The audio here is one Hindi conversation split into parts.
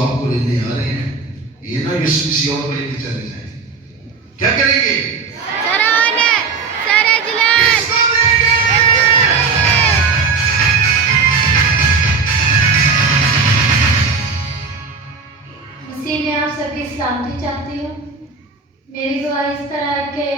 आपको लेने आ रहे हैं, ये ना यीशु किसी और को लेके चले जाए, क्या करेंगे? मसीह में आप सबकी सलामती चाहती हूँ। मेरी दुआ इस तरह है कि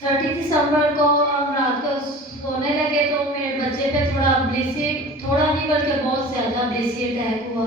30 दिसंबर को हम रात को सोने लगे तो मेरे बच्चे पे थोड़ा नहीं बल्कि बहुत ज़्यादा ब्लिसी अटैक हुआ।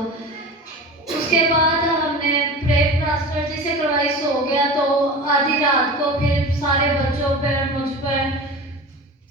उसके बाद हमने प्रे प्लास्टर जी से करवाई, सो गया तो आधी रात को फिर सारे बच्चों पर, मुझ पर,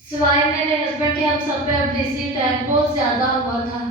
सिवाय मेरे हस्बैंड के, हम सब पे ब्लिसी अटैक बहुत ज़्यादा हुआ था।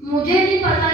मुझे नहीं पता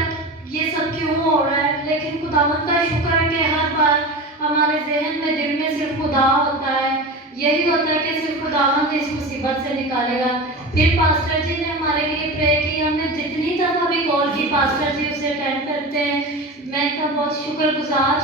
ये सब क्यों हो रहा है, लेकिन खुदावंद का शुक्र है कि हर बार हमारे जहन में, दिल में सिर्फ खुदा होता है। यही होता है कि सिर्फ खुदावंद इस मुसीबत से निकालेगा। फिर पास्टर जी ने हमारे लिए प्रे की, हमने जितनी दफ़ा भी कॉल की पास्टर जी उसे अटेंड करते हैं। मैं इनका बहुत शुक्रगुजार,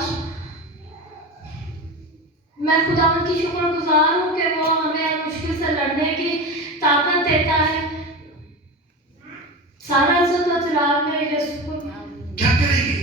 मैं खुदावंद की शुक्रगुजार हूँ कि वो हमें मुश्किल से लड़ने की ताकत देता है। सारा इज्जत और जलाल मेरे यीशु को। क्या करेंगे?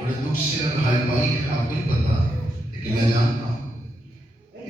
बड़े दुख से हाय भाई, आपको नहीं पता, लेकिन मैं जानता हूँ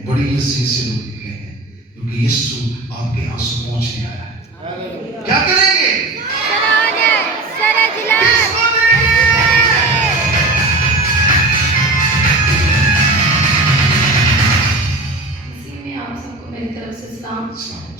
बड़ी यीशु से लोग निकले हैं, क्योंकि यीशु आपके आंसू पहुंचने आया है। क्या करेंगे?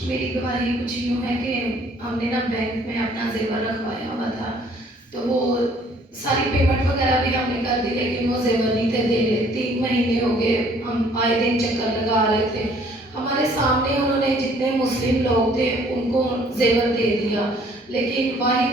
मेरी गवाही कुछ यूँ है कि हमने ना बैंक में अपना जेवर रखवाया हुआ था, तो वो सारी पेमेंट वगैरह भी हमने कर दी, लेकिन वो जेवर नहीं थे दे रहे। 3 महीने हो गए, हम आए दिन चक्कर लगा रहे थे। हमारे सामने उन्होंने जितने मुस्लिम लोग थे उनको जेवर दे दिया, लेकिन वही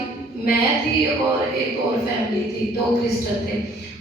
मैं थी और एक और फैमिली थी, 2 क्रिश्चियन थे,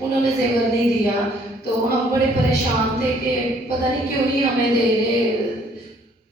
उन्होंने जेवर नहीं दिया। तो हम बड़े परेशान थे कि पता नहीं क्यों नहीं हमें दे रहे।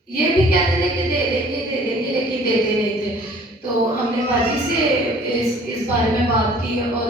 ये भी कहते थे कि दे देंगे, लेकिन देते नहीं थे। तो हमने बाजी से इस बारे में बात की, और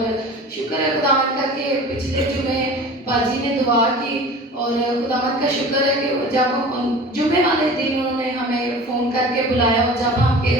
शुक्र है खुदावंद का कि पिछले जुमे बाजी ने दुआ की, और खुदावंद का शुक्र है कि जब जुमे वाले दिन उन्होंने हमें फ़ोन करके बुलाया और जब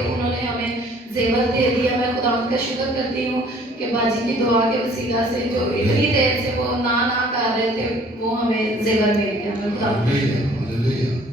उन्होंने हमें जेवर दे दिया। मैं खुदावंद का शुक्र करती हूँ कि बाजी की दुआ के वसीला से, जो इतनी देर से वो ना कर रहे थे, वो हमें जेवर मिल गया। मैं खुदावंद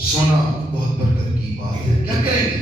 सोना बहुत बरकत की बात है। क्या करेंगे?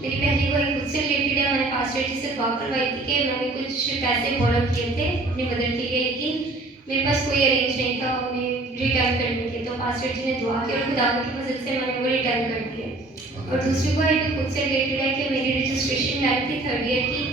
मेरी पहली वही खुद से रिलेटेड है। मैंने पास्टर जी से दुआ करवाई थी कि मैंने कुछ पैसे बोरो किए थे अपनी मदद के लिए, लेकिन मेरे पास कोई अरेंज नहीं था उन्हें रिटर्न करने के। तो पास्टर जी ने दुआ की और खुदा की मदद से मैंने वो रिटर्न कर दिए। और दूसरी वही भी खुद से रिलेटेड है कि मेरी रजिस्ट्रेशन मैरिज थी 3rd ईयर की,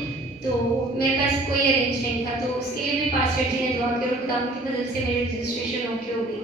तो मेरे पास कोई अरेंज नहीं था, तो उसके लिए भी पास्टर जी ने दुआ की और खुदा की मदद से मेरी रजिस्ट्रेशन ओके हो गई।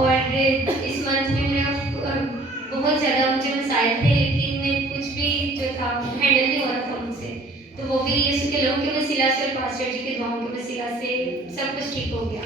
और इस मंथ में मेरा बहुत ज़्यादा मुझे मसाइल थे, लेकिन कुछ भी जो था हैंडल नहीं हो रहा था मुझसे, तो वो भी यीशु के लोगों के वसीला से और पास्टर जी के दुआओं के वसीला से सब कुछ ठीक हो गया।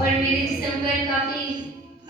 और मेरे जिस्म पर काफ़ी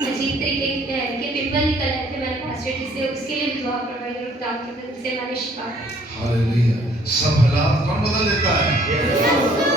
अजीब तरीके के पिंपल निकल आए थे। मैंने पास्टर जी से उसके लिए भी दुआ करवाई और खुदा की मदद से मैंने शिफा पाई। हालेलुया। सब हालात कौन बदल देता है?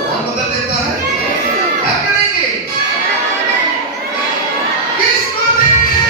कौन बदल देता है? क्या करेंगे? किसको देंगे?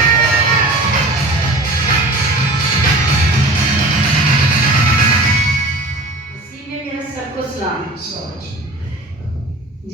मसीह में मेरा सबको सलाम।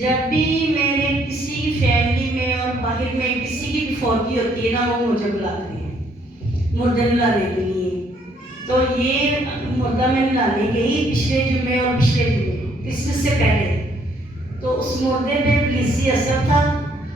जब भी मेरे किसी फैमिली में और बाहर में किसी की भी फौजी होती है ना, वो मुझे बुलाते हैं मुर्दा लाने के लिए। तो ये मुर्दा मैं लाने गई पिछले जुमे और पिछले जुमे क्रिसमस से पहले, तो उस मुर्दे पे ब्लिसी असर था।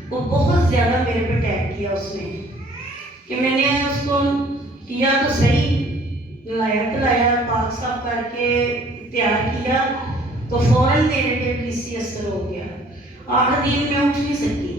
वो बहुत ज़्यादा मेरे पे अटैक किया उसने, कि मैंने उसको किया तो सही, लाया पाक साफ करके तैयार किया, तो फ़ौरन मेरे पे ब्लिसी असर हो गया। 8 दिन में उठ नहीं सकी।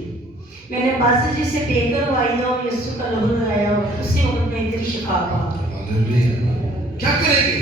मैंने पास्टर जी से पे करवाई और यीशु का लहू लगाया और उसी वक्त में तेरी शिफा पा गई। क्या करेंगे?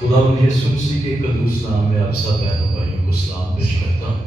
खुदावंद यीशु मसीह के कदूस नाम में आप सब बहनों भाइयों को सलाम पेश करता हूँ।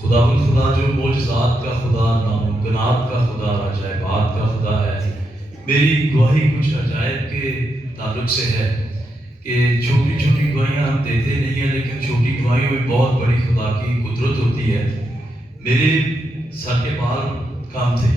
खुदावंद खुदा जो मोजज़ात का खुदा, नामुमकिनात का खुदा, अजायबात का खुदा है, मेरी गवाही कुछ अजायब के ताल्लुक से है कि छोटी छोटी गवाहियाँ हम देते नहीं हैं, लेकिन छोटी गवाहियों में बहुत बड़ी खुदा की कुदरत होती है। मेरे सर के बाल काम थे,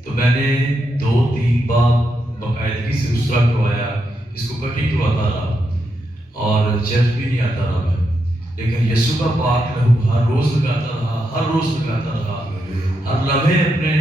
तो मैंने 2-3 बार बाकायदगी से उसरा करवाया, इसको कटिंग करवाता रहा और चर्च भी नहीं आता रहा मैं, लेकिन यीशु का पाक लहू हर रोज़ लगाता रहा, हर रोज़ लगाता रहा, हर लम्हे अपने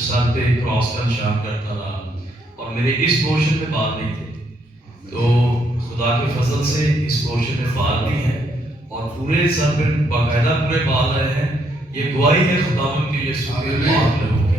सर पे क्रॉस का निशान करता रहा, और मेरे इस पोर्शन में बाल नहीं थे, तो खुदा के फजल से इस पोर्शन में बाल भी हैं और पूरे सर पे बाकायदा पूरे बाल आए हैं। ये गवाही है खुदावंद के यीशु के पाक लहू की।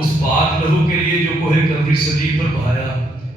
उस पाक लहू के लिए जो कोहे कलवरी सलीब पर बहाया,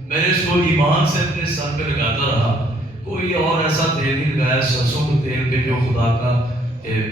मैंने उसको ईमान से अपने सर पे लगाता रहा। कोई और ऐसा तेल नहीं लगाया, सरसों के तेल पे जो खुदा का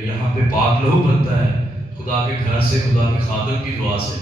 यहाँ पे पाक लहू बनता है, खुदा के घर से, खुदा के खादम की दुआ से,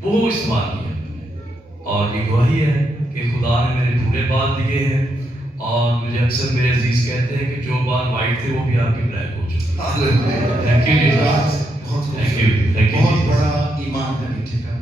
वो इस्तेमाल किया। और ये गवाही है कि खुदा ने मेरे पूरे बाल दिए हैं, और मुझे अक्सर मेरे अजीज कहते हैं कि जो बाल वाइट थे वो भी आपके ब्लैक हो चुके हैं। Thank you Jesus, thank you. बहुत बड़ा ईमान है बेटे का।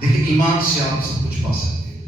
देखिए, ईमान से आप सब कुछ पा सकते हैं।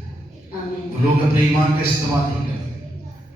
वो लोग अपने ईमान का इस्तेमाल नहीं करते।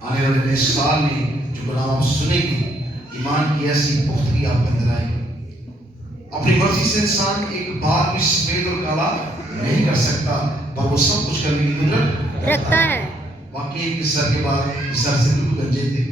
आने वाले नए साल में जो कलाम आप सुनेंगे, ईमान की ऐसी पुख्तगी आपके अंदर आएगी। अपनी मर्जी से इंसान एक बार भी सफेद और काला नहीं कर सकता, पर वो सब कुछ करने की कुदरत रखता है। वाकई के सर के बाल सर से बिल्कुल गंजे थे,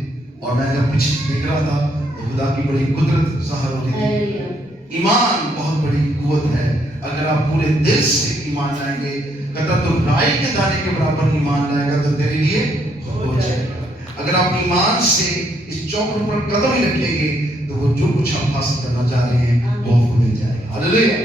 और मैं जब पीछे देख रहा था तो खुदा की बड़ी कुदरत ज़ाहिर हो रही थी। ईमान बहुत बड़ी कुव्वत है। अगर आप पूरे दिल से ईमान लाएंगे, कहता तो राई के दाने के बराबर ईमान लाएगा तो तेरे लिए हो जाएगा। अगर आप ईमान से इस चौखट पर कदम ही रखेंगे तो वो जो कुछ आप हासिल करना चाह रहे हैं वो आपको मिल जाएगा। हालेलुया।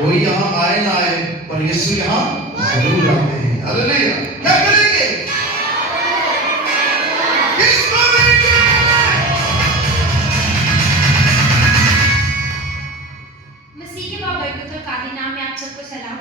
कोई यहाँ आए ना आए, पर यीशु यहाँ जरूर आते हैं। हालेलुया। क्या करेंगे? किसको देंगे? मसीह के बाबरकत और कादी नाम में आप सबको सलाम।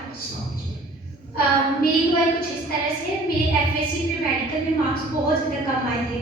मेरी गवाही कुछ इस तरह से, मेरे एफएससी प्री मेडिकल में मार्क्स बहुत ज़्यादा कम आए थे,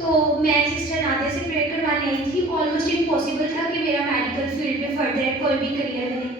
तो मैं सिस्टर नादिया से प्रेयर करवाने आई थी। ऑलमोस्ट इम्पॉसिबल था कि मेरा मेडिकल फील्ड में फर्दर कोई भी करियर बने,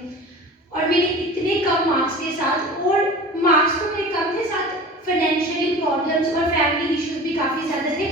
और मेरे इतने कम मार्क्स के साथ, और मार्क्स तो मेरे कम थे, साथ फाइनेंशियली प्रॉब्लम्स और फैमिली इश्यूज भी काफ़ी ज़्यादा थे,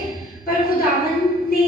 पर खुदावंद ने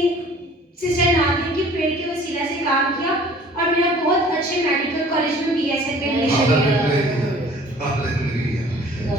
सिस्टर नादिया की प्रेयर के वसीला से काम किया और मेरा बहुत अच्छे मेडिकल कॉलेज में BSc एडमिशन लिया।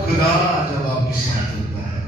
खुदा जब आपके साथ होता है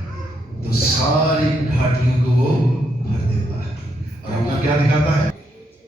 तो सारी घाटियों को वो भर देता है और अपना क्या दिखाता है,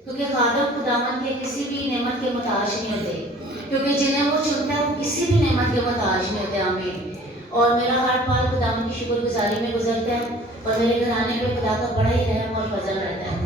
क्योंकि खादम खुदावंद के किसी भी नेमत के मुताज नहीं होते, क्योंकि जिन्हें वो चुनता है वो किसी भी नेमत के मुताज नहीं होते। आमीन। और मेरा हर पल खुदावंद की शुक्रगुजारी में गुजरता है, और मेरे घराने पे खुदा का बड़ा ही रहम और फजल रहता है।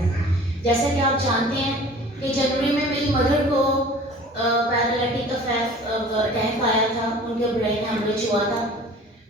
जैसा कि आप जानते हैं कि जनवरी में मेरी मदर को पैरालिटिक अटैक आया था, उनके ब्रेन हेमरेज हुआ था,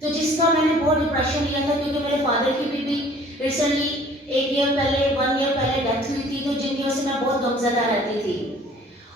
तो जिसका मैंने बहुत डिप्रेशन लिया था, क्योंकि मेरे फादर की भी रिसेंटली 1 ईयर पहले डेथ हुई थी, तो जिनकी वजह से मैं बहुत गमज़दा रहती थी।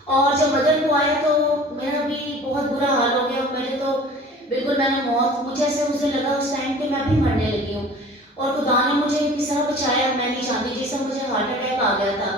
और जब मदर को आया तो मेरा भी बहुत बुरा हाल हो गया। मैंने तो बिल्कुल मुझे ऐसे मुझे लगा उस टाइम पे मैं भी मरने लगी हूँ, और खुदा ने मुझे किस तरह बचाया मैं नहीं जानती। जैसे मुझे हार्ट अटैक आ गया था,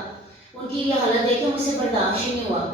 उनकी ये हालत देखे मुझसे बर्दाश्त ही नहीं हुआ।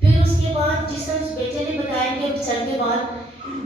फिर उसके बाद जिस तरह बेटे ने बताया कि सर के बाल,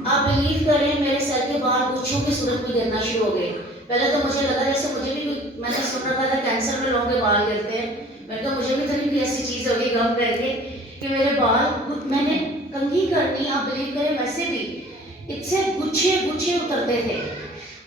आप बिलीव करें मेरे सर के बाल गुच्छों की सूरत में गिरना शुरू हो गए। पहले तो मुझे लगा जैसे मुझे भी, मैंने सुन रखा था कैंसर में लोगों के बाल गिरते हैं, मैंने कहा मुझे भी थोड़ी भी ऐसी चीज़ होगी गम करके कि मेरे बाल, मैंने कंघी करनी, आप बिलीव करें वैसे भी इससे गुच्छे उतरते थे,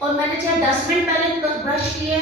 और मैंने चाहे 10 मिनट पहले ब्रश किया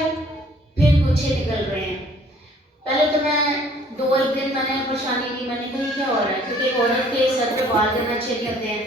फिर गुच्छे निकल रहे हैं। पहले तो मैं 2-1 दिन मैंने परेशानी की, मैंने कहा क्या हो रहा है, क्योंकि एक औरत के सर पे बाल गिरना अच्छे नहीं होते हैं।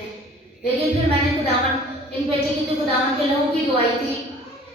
लेकिन फिर मैंने खुदावन, इन बेटे की तो खुदावन के लहू की दुआई थी,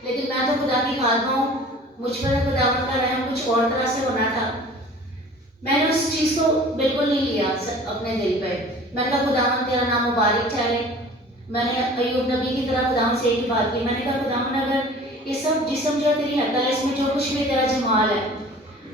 लेकिन मैं तो खुदा की खादमा हूँ, मुझ पर खुदावन का रहम कुछ और तरह से होना था। मैंने उस चीज़ को बिल्कुल नहीं लिया अपने दिल पे। मैंने कहा खुदावन तेरा नाम मुबारक ठहरे। मैंने अय्यूब नबी की तरह खुदावन से एक ही बात की, मैंने कहा खुदावन अगर ये सब जिस्म जो तेरी हकल है, इसमें जो कुछ भी तेरा जमाल है,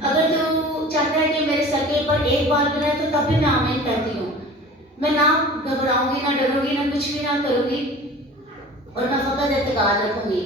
अगर तू चाहता है कि मेरे सर के ऊपर एक बाल गिरा है तो तब भी मैं आमीन कहती हूँ। मैं ना घबराऊंगी, ना डरूंगी, ना कुछ भी ना करूँगी, और मैं फ़कत एतकाद रखूँगी।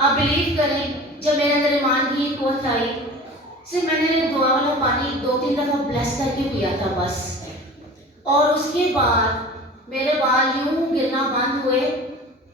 आप बिलीव करें, जब मेरे अंदर ईमान की कुव्वत आई, सिर्फ मैंने दुआ वाला पानी 2-3 दफ़ा ब्लेस करके पिया था बस, और उसके बाद मेरे बाल यूं गिरना बंद हुए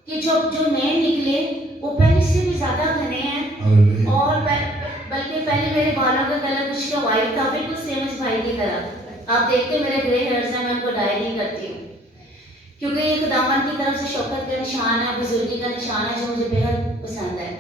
कि जो नए निकले वो पहले से भी ज़्यादा घने हैं। हालेलुया। और बल्कि पहले मेरे बालों का कलर कुछ का वाइट था, बिल्कुल सेम इस भाई की तरह। आप देखते मेरे ग्रे हेयर्स हैं, मैं उनको डाई नहीं करती हूँ क्योंकि ये खुदावन की तरफ से शौकत का निशान है, बुजुर्गी का निशान है, जो मुझे बेहद पसंद है।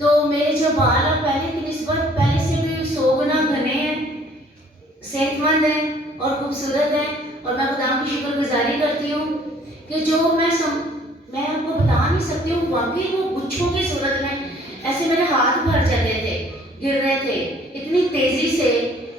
तो मेरे जो बाल हैं पहले की निस्बत पहले से भी 100 गुना घने हैं, सेहतमंद हैं और खूबसूरत हैं। और मैं खुदावन की शुक्रगुजारी करती हूँ कि जो मैं आपको बता नहीं सकती हूँ, वाकई वो गुच्छों की सूरत में ऐसे मेरे हाथ भर जाते थे, गिर रहे थे इतनी तेजी से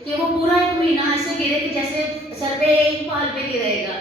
कि वो पूरा 1 महीना ऐसे गिरे कि जैसे सर पे एक बाल पे गिरेगा।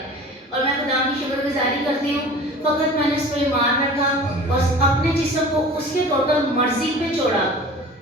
और मैं खुदावन की शुक्रगुजारी करती हूँ, फकत मैंने उस पर ईमान रखा और अपने जिस्म को उसके टोटल मर्जी पे छोड़ा।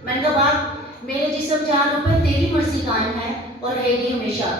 मैंने कहा बाप मेरे जिस्म 4 रुपए तेरी मर्जी कायम है और रहेगी हमेशा।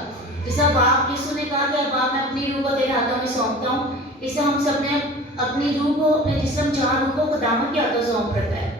जैसा बाप यीशु ने कहा कि बाप मैं अपनी रूह को तेरे हाथों में सौंपता हूँ, इसे हम सब ने अपनी रूह को, अपने जिस्म 4 रूह को खुदावन के हाथों सौंप रखा है।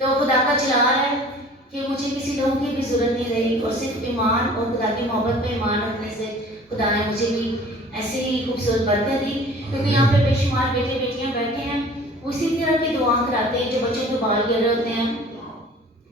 तो खुदा का जलाल है कि मुझे किसी लोगों की भी जरूरत नहीं रही और सिर्फ ईमान और खुदा की मोहब्बत पे ईमान रखने से खुदा ने मुझे भी ऐसे ही खूबसूरत बरकत दी। क्योंकि यहाँ पे बेशुमार बेटे बेटियाँ बैठे हैं, उसी तरह की दुआ कराते हैं जो बच्चों के बाल गिर रहे होते हैं।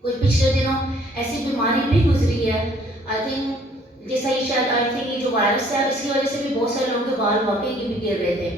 कुछ पिछले दिनों ऐसी बीमारी भी गुजरी है, आई थिंक जैसा ये शायद आई थिंक ये जो वायरस है इसकी वजह से भी बहुत सारे लोगों के बाल वाकई भी गिर रहे थे।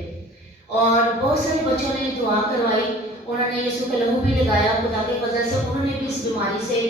और बहुत सारे बच्चों ने दुआ करवाई, उन्होंने यीशु का लहू भी लगाया, खुदा के फजल से उन्होंने भी इस बीमारी से,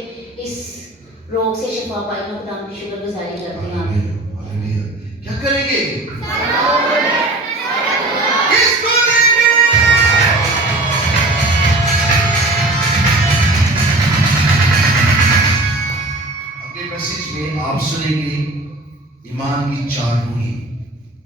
इस रोग से शिफा पाई। मैं खुदा की शुक्रगुजारी करती हूँ। हालेलुया। क्या करेंगे? किसको देंगे? अगले मैसेज में आप सुनेंगे ईमान की 4 रूहें।